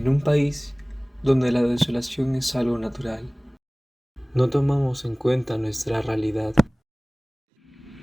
En un país donde la desolación es algo natural, no tomamos en cuenta nuestra realidad.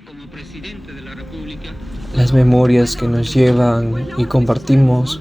Como presidente de la República, Las memorias que nos llevan y compartimos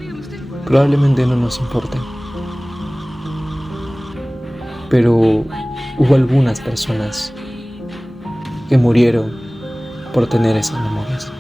probablemente no nos importen, pero hubo algunas personas que murieron por tener esas memorias.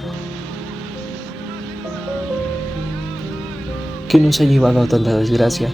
¿Qué nos ha llevado a tanta desgracia?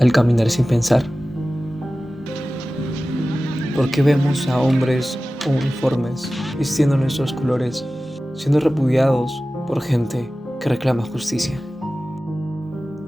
Al caminar sin pensar. ¿Por qué vemos a hombres con uniformes vistiendo nuestros colores, siendo repudiados por gente que reclama justicia?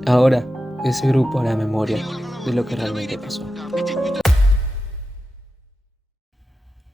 Ahora, ese grupo hará memoria de lo que realmente pasó.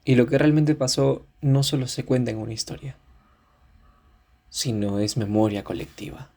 Y lo que realmente pasó no solo se cuenta en una historia, sino es memoria colectiva.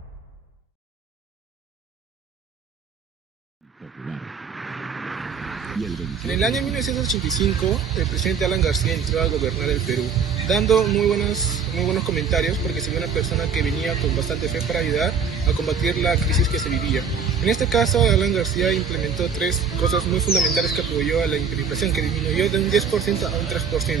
En el año 1985, el presidente Alan García entró a gobernar el Perú, dando muy buenos comentarios porque se ve una persona que venía con bastante fe para ayudar a combatir la crisis que se vivía. En este caso, Alan García implementó tres cosas muy fundamentales que apoyó a la hiperinflación, que disminuyó de un 10% a un 3%.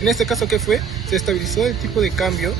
En este caso, ¿qué fue? Se estabilizó el tipo de cambio,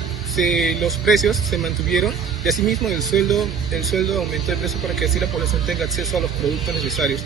los precios se mantuvieron y asimismo el sueldo aumentó de precio para que así la población tenga acceso a los productos necesarios.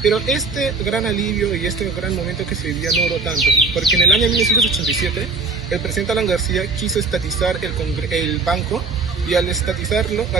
Pero este gran alivio y este gran momento que se vivía no duró tanto, porque en el año 1987 el presidente Alan García quiso estatizar el banco y al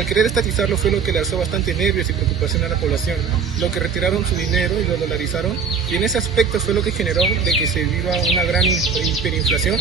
querer estatizarlo fue lo que le alzó bastante nervios y preocupación a la población, lo que retiraron su dinero y lo dolarizaron, y en ese aspecto fue lo que generó de que se viva una gran hiperinflación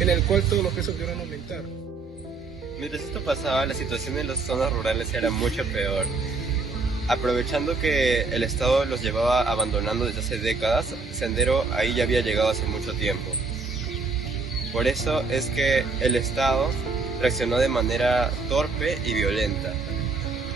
en el cual todos los precios debieron aumentar. Mientras esto pasaba, la situación en las zonas rurales era mucho peor. Aprovechando que el Estado los llevaba abandonando desde hace décadas, Sendero ahí ya había llegado hace mucho tiempo. Por eso es que el Estado reaccionó de manera torpe y violenta.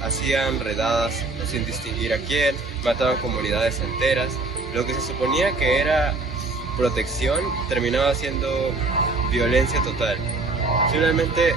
Hacían redadas sin distinguir a quién, mataban comunidades enteras. Lo que se suponía que era protección terminaba siendo violencia total. Simplemente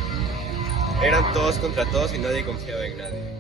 eran todos contra todos y nadie confiaba en nadie.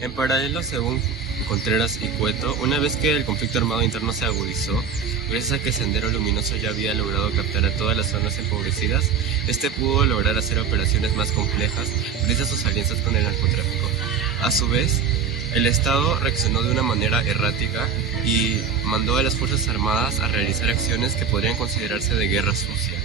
En paralelo, según Contreras y Cueto, una vez que el conflicto armado interno se agudizó, gracias a que Sendero Luminoso ya había logrado captar a todas las zonas empobrecidas, este pudo lograr hacer operaciones más complejas gracias a sus alianzas con el narcotráfico. A su vez, el Estado reaccionó de una manera errática y mandó a las Fuerzas Armadas a realizar acciones que podrían considerarse de guerra sucia.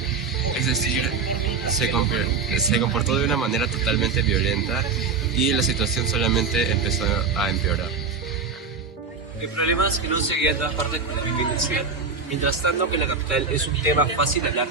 Es decir, se comportó de una manera totalmente violenta y la situación solamente empezó a empeorar. El problema es que no se veía en todas partes con la misma intensidad. Mientras tanto que la capital es un tema fácil de hablar,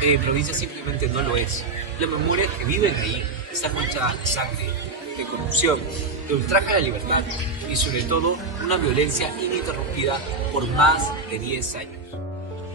en provincia simplemente no lo es. La memoria que viven ahí está manchada de sangre, de corrupción, de ultraje a la libertad y sobre todo una violencia ininterrumpida por más de 10 años.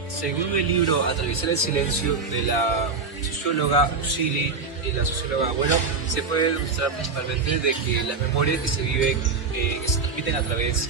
Según el libro Atravesar el silencio de la socióloga Usili y la socióloga Bueno, se puede demostrar principalmente de que las memorias que se viven, que se transmiten a través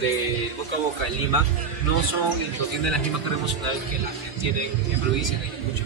de boca a boca en Lima, no tienen la misma carga emocional que las que tienen en provincia en Ayacucho,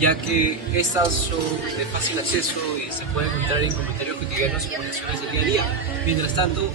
ya que estas son de fácil acceso y se pueden encontrar en comentarios cotidianos y conexiones del día a día. Mientras tanto,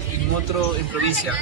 en provincia,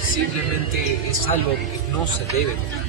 simplemente es algo que no se debe tocar.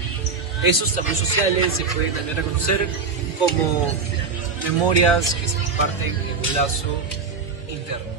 Esos tabús sociales se pueden también reconocer como memorias que se comparten en un lazo interno.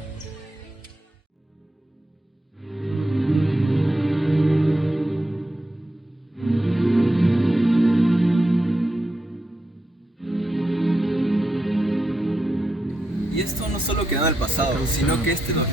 Y esto no solo quedó en el pasado, sino que este dolor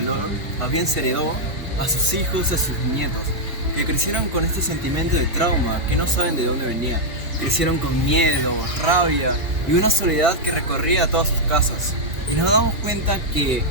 también se heredó a sus hijos y a sus nietos, que crecieron con este sentimiento de trauma, que no saben de dónde venía. Crecieron con miedo, rabia y una soledad que recorría todas sus casas. Y nos damos cuenta que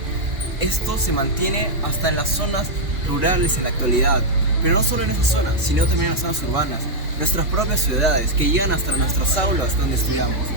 esto se mantiene hasta en las zonas rurales en la actualidad. Pero no solo en esas zonas, sino también en las zonas urbanas, nuestras propias ciudades, que llegan hasta nuestras aulas donde estudiamos.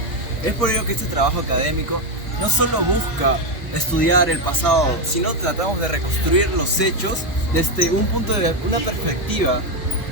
Es por ello que este trabajo académico no solo busca estudiar el pasado, sino tratamos de reconstruir los hechos desde un punto de vista, una perspectiva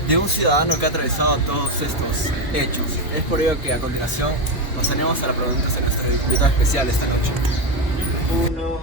de un ciudadano que ha atravesado todos estos hechos. Es por ello que a continuación pasaremos a la pregunta de nuestro invitado especial esta noche. Uno.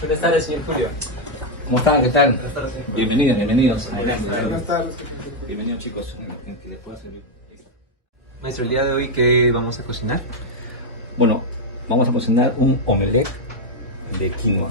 Buenas tardes, señor Julio. ¿Cómo están? ¿Qué tal? Buenas tardes, señor Julio. Bienvenidos. Buenas tardes. Bienvenidos, chicos. Que les pueda servir. Maestro, el día de hoy, ¿qué vamos a cocinar? Bueno, vamos a cocinar un omelette de quinoa.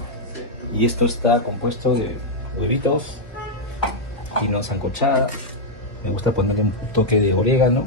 Y esto está compuesto de huevitos, quinoa sancochada. Me gusta ponerle un toque de orégano,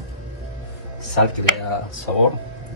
sal que le da sabor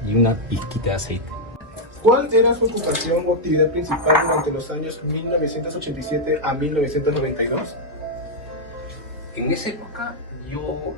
y una pizquita de aceite. ¿Cuál era su ocupación o actividad principal durante los años 1987 a 1992? En esa época yo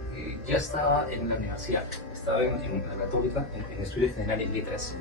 ya estaba en la universidad, estaba en la Católica, en estudios generales y letras.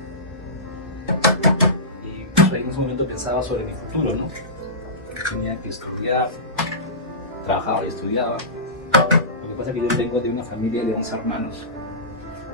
Y pues, en ese momento pensaba sobre mi futuro, ¿no? Tenía que estudiar, trabajaba y estudiaba. Lo que pasa es que yo vengo de una familia de 11 hermanos.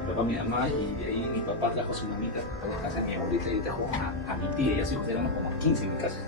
Mi papá, mi mamá, y de ahí mi papá trajo a su mamita a la casa de mi abuelita y trajo a mi tía, y así éramos como 15 en mi casa.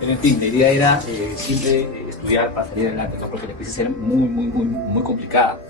Pero en fin, la idea era siempre estudiar para salir adelante, ¿no? Porque la crisis era muy complicada.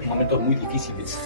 En momentos muy difíciles,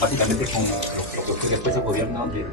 básicamente con lo que fue después del gobierno de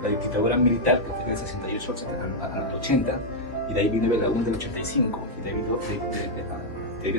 la dictadura militar que fue del 68 al 80, y de ahí vino el Belaúnde del 85, y de ahí vino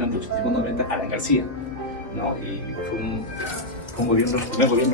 del 85 al 90 Alan García, ¿no? Y fue un gobierno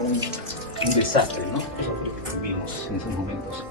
un desastre, ¿no? Eso fue lo que vivimos en esos momentos.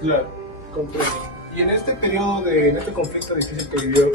Claro, comprendo. Y en este periodo, en este conflicto difícil que vivió,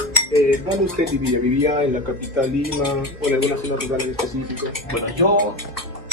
¿dónde usted vivía? ¿Vivía en la capital Lima o en alguna zona rural en específico? Bueno, yo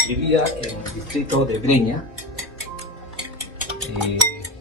vivía en el distrito de Breña.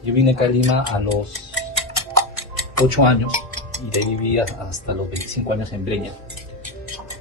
Yo vine acá a Lima a los 8 años y de ahí viví hasta los 25 años en Breña.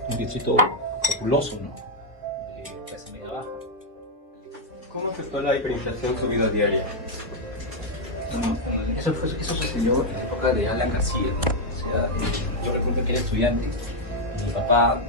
Un distrito populoso, ¿no? De clase media baja. ¿Cómo afectó la hiperinflación su vida diaria? Bueno, eso sucedió en la época de Alan García, ¿no? O sea, yo recuerdo que era estudiante, mi papá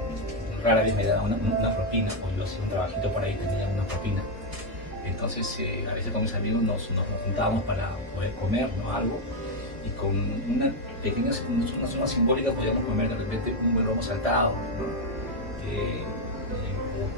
rara vez me daba una propina, o yo hacía un trabajito por ahí, tenía una propina. Entonces, a veces con mis amigos nos juntábamos para poder comer, ¿no? Algo, y con una pequeña una suma simbólica podíamos comer de repente un buen lomo saltado, ¿no?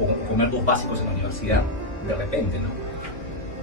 O comer 2 básicos en la universidad, de repente, ¿no?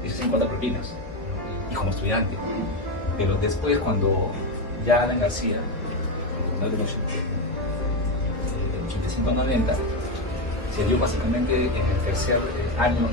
Eso sin contar propinas, ¿no? Y como estudiante. Pero después, cuando ya Alan García, del 85 al 90, se dio básicamente en el tercer año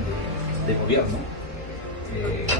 de gobierno,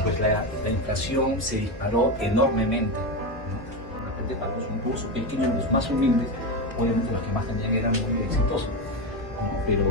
pues la inflación se disparó enormemente, ¿no? De repente para los grupos pequeños, los más humildes, obviamente los que más tenían eran muy exitosos, ¿no? Pero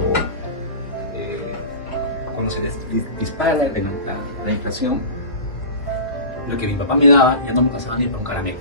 cuando se dispara la inflación, lo que mi papá me daba ya no me alcanzaba ni para un caramelo,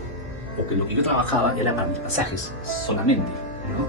porque lo que yo trabajaba era para mis pasajes solamente, ¿no?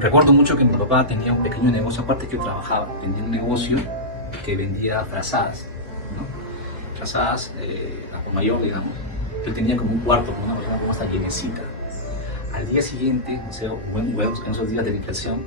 Recuerdo mucho que mi papá tenía un pequeño negocio, aparte que yo trabajaba, tenía un negocio que vendía frazadas, ¿no? Frazadas a por mayor, digamos. Él tenía como un cuarto con una como hasta llenecita. Al día siguiente, o sea, en esos días de la inflación,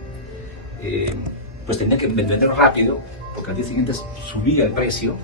pues tenía que venderlo rápido, porque al día siguiente subía el precio,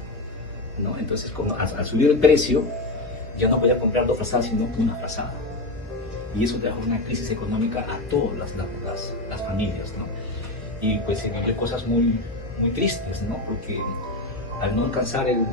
¿no? Entonces, al subir el precio, ya no podía comprar 2 frazadas, sino una frazada. Y eso trajo una crisis económica a todas las familias, ¿no? Y pues se vivió cosas muy tristes, ¿no? Porque al no alcanzar el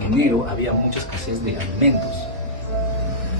dinero había mucha escasez de alimentos.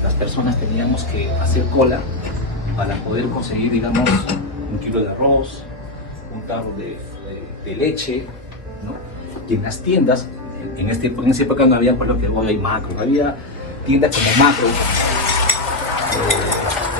Las personas teníamos que hacer cola para poder conseguir, digamos, 1 kilo de arroz, un tarro de leche, ¿no? Y en las tiendas, en esa época no había por lo que hoy hay Macro, había tiendas como Macro,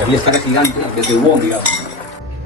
había Escala Gigante, desde Ubón, digamos.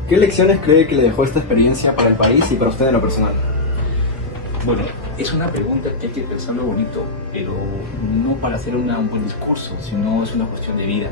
¿Qué lecciones cree que le dejó esta experiencia para el país y para usted en lo personal? Bueno, es una pregunta que hay que pensarlo bonito, pero no para hacer un buen discurso, sino es una cuestión de vida.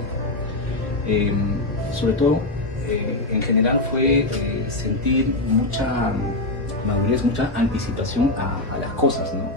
Sobre todo, en general fue sentir mucha madurez, mucha anticipación a las cosas, ¿no?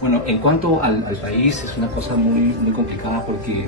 Bueno, en cuanto al país, es una cosa muy complicada porque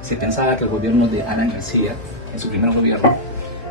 se pensaba que el gobierno de Alan García, en su primer gobierno,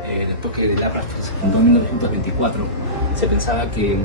después que de la se fundó en 1924, se pensaba que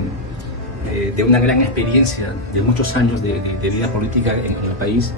de una gran experiencia de muchos años de vida política en el país,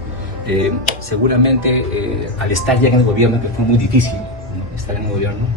seguramente al estar ya en el gobierno, que fue muy difícil, ¿no? Estar en el gobierno,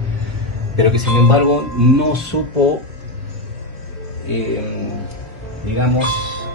pero que sin embargo no supo digamos,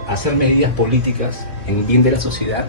hacer medidas políticas en bien de la sociedad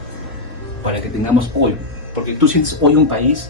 para que tengamos hoy. Porque tú sientes hoy un país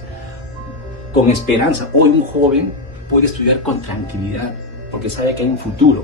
con esperanza. Hoy un joven puede estudiar con tranquilidad porque sabe que hay un futuro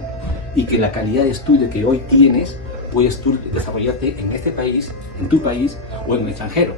y que la calidad de estudio que hoy tienes puedes tú desarrollarte en este país, en tu país o en el extranjero.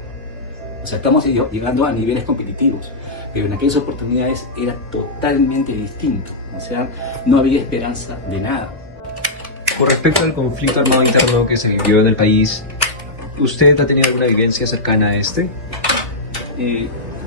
O sea, estamos llegando a niveles competitivos, pero en aquellas oportunidades era totalmente distinto. O sea, no había esperanza de nada. Con respecto al conflicto armado interno que se vivió en el país, ¿usted ha tenido alguna vivencia cercana a este?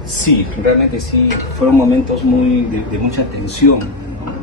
Sí, realmente sí. Fueron momentos de mucha tensión, ¿no?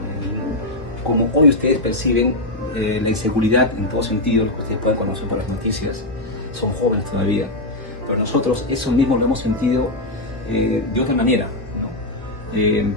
Como hoy ustedes perciben la inseguridad en todo sentido, lo que ustedes pueden conocer por las noticias, son jóvenes todavía. Pero nosotros eso mismo lo hemos sentido de otra manera, ¿no?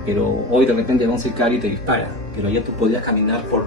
Pero hoy de repente va un sicario y te dispara, pero allá tú podías caminar por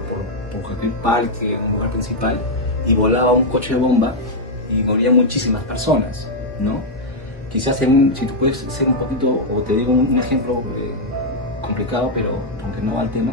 cualquier parque, un lugar principal, y volaba un coche de bomba y morían muchísimas personas, ¿no? Quizás si tú puedes ser un poquito, o te digo un ejemplo complicado, pero aunque no va al tema,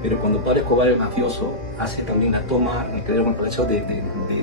pero cuando Pablo Escobar, el mafioso, hace también la toma en el Palacio de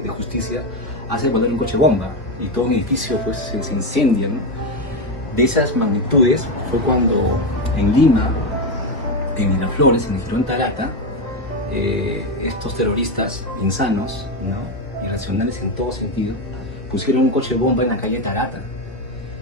Justicia, hace poner un coche bomba y todo un edificio pues se incendia, ¿no? De esas magnitudes fue cuando en Lima, en Miraflores, en el Girón Tarata, estos terroristas insanos, ¿no? Irracionales en todo sentido, pusieron un coche bomba en la calle Tarata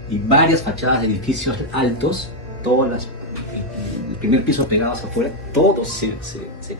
y varias fachadas de edificios altos, el primer piso pegados afuera, todo se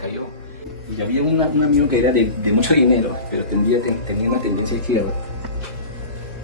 cayó. Y había un amigo que era de mucho dinero, pero tenía una tendencia izquierda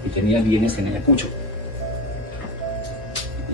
y tenía bienes en Ayacucho.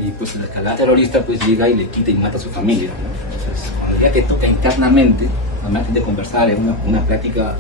Y pues la escalada terrorista pues llega y le quita y mata a su familia, ¿no? Entonces, cuando ya te toca internamente, además de conversar en una plática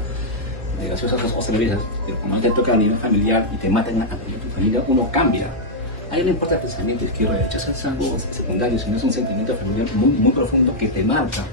de gaseosas o cervezas, pero cuando te toca a nivel familiar y te matan a tu familia, uno cambia. Ahí no importa el pensamiento izquierdo o derecha, eso es algo secundario, sino es un sentimiento familiar muy, muy profundo que te marca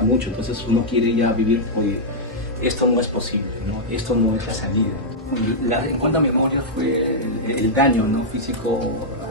mucho. Entonces uno quiere ya vivir, oye, esto no es posible, ¿no? Esto no es la salida. En cuanto a memoria fue el daño, ¿no? Físico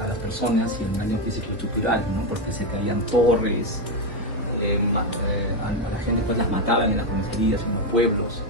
a las personas y el daño físico estructural, ¿no? Porque se caían torres, a la gente pues las mataban en las comisarías, en los pueblos.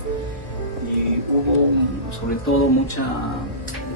Y hubo sobre todo mucha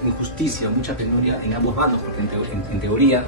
injusticia, mucha penuria en ambos bandos, porque en teoría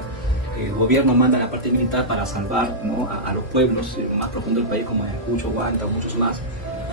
el gobierno manda a la parte militar para salvar, ¿no? a los pueblos más profundos del país como Ayacucho, Huanta, muchos más,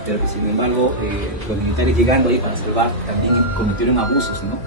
pero que sin embargo los militares llegando ahí para salvar también cometieron abusos, ¿no?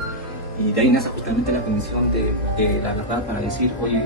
Y de ahí nace justamente la comisión de la verdad para decir, oye,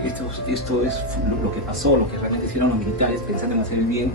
esto es lo que pasó, lo que realmente hicieron los militares pensando en hacer el bien,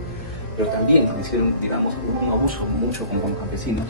pero también hicieron, digamos, un abuso mucho con campesinos.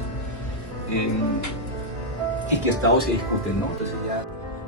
Y que hasta hoy se discuten, ¿no? Entonces ya...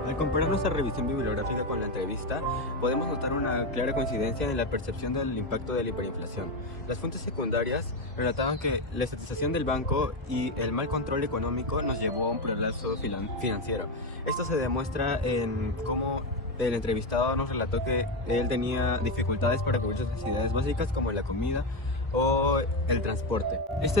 Al comparar nuestra revisión bibliográfica con la entrevista, podemos notar una clara coincidencia en la percepción del impacto de la hiperinflación. Las fuentes secundarias relataban que la estatización del banco y el mal control económico nos llevó a un colapso financiero. Esto se demuestra en cómo el entrevistado nos relató que él tenía dificultades para cubrir sus necesidades básicas como la comida o el transporte. Esta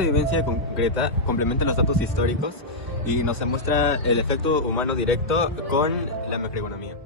vivencia concreta complementa los datos históricos y nos demuestra el efecto humano directo con la macroeconomía.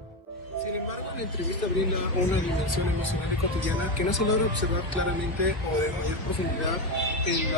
Sin embargo, la entrevista brinda una dimensión emocional y cotidiana que no se logra observar claramente o de mayor profundidad en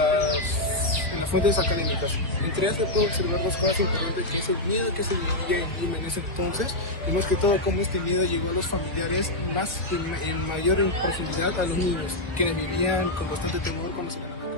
las fuentes académicas. Entre ellas se puede observar dos cosas importantes, que es el miedo que se vivía en Lima en ese entonces, y más que todo cómo este miedo llegó a los familiares más en mayor profundidad a los niños, quienes vivían con bastante temor cuando se iban a la calle.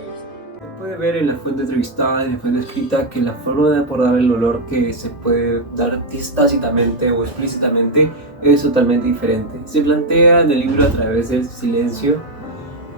Se puede ver en la fuente entrevistada y en la fuente escrita que la forma de abordar el dolor que se puede dar tácitamente o explícitamente es totalmente diferente. Se plantea en el libro a través del silencio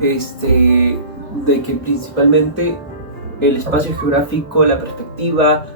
de que principalmente el espacio geográfico, la perspectiva,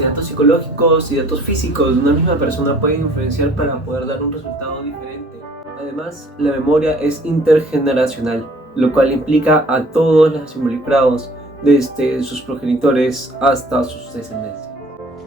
datos psicológicos y datos físicos de una misma persona pueden influenciar para poder dar un resultado diferente. Además, la memoria es intergeneracional, lo cual implica a todos los involucrados, desde sus progenitores hasta sus descendencias.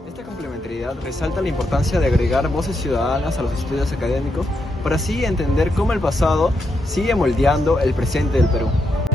Esta complementariedad resalta la importancia de agregar voces ciudadanas a los estudios académicos para así entender cómo el pasado sigue moldeando el presente del Perú.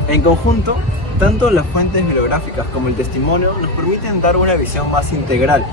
En conjunto, tanto las fuentes bibliográficas como el testimonio nos permiten dar una visión más integral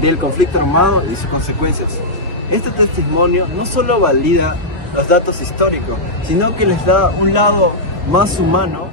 del conflicto armado y sus consecuencias. Este testimonio no solo valida los datos históricos, sino que les da un lado más humano